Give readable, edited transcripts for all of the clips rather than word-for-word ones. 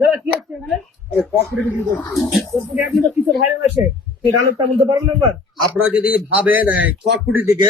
দাদা কি হচ্ছে এখানে? আপনি তো কিছু ভাইরাল আছে, সেই ডায়লগটা বলতে পারবেন একবার? আপনারা যদি ভাবেন চটপটির দিকে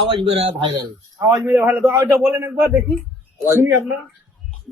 আওয়াজ বেড়া ভাইরাল, আওয়াজ মেরে ভালো তো আওয়াজটা বলেন একবার দেখি, শুনি আপনার।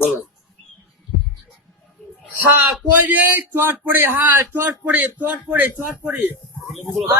বলুন। হ্যাঁ কই যে চটপড়ি, হ্যাঁ চটপড়ি চটপড়ি চটপড়ি।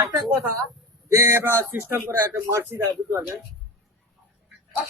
একটা কথা যে আমরা সিস্টেম করে একটা মার্কশিট বুঝতে পারবেন।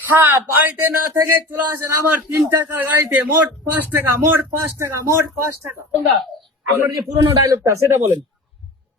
হ্যাঁ বাড়িতে না থেকে চলে আসেন আমার 3 টাকার গাড়িতে, মোট 5 টাকা, মোট 5 টাকা, মোট 5 টাকা। কোনটা? আপনার যে পুরোনো ডায়লগটা সেটা বলেন।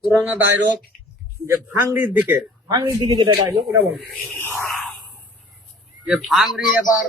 পুরানা ডায়লগ যে ভাঙড়ির দিকে, ভাঙড়ির দিকে যেটা ডায়লগ ওটা বলেন। যে ভাঙড়ি এবার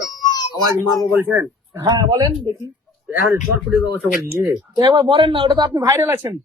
আওয়াজ মারবো বলছেন, হ্যাঁ বলেন দেখি। এখন চটপটির ব্যবস্থা বলছি। তো একবার বলেন না, ওটা তো আপনি ভাইরাল আছেন।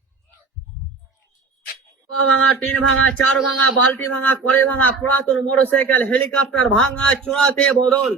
ভাঙা, টিন ভাঙা, চার ভাঙা, বালতি ভাঙা, কলে ভাঙা, পুরাতন মোটরসাইকেল, হেলিকপ্টার ভাঙা, চোরাতে বদল।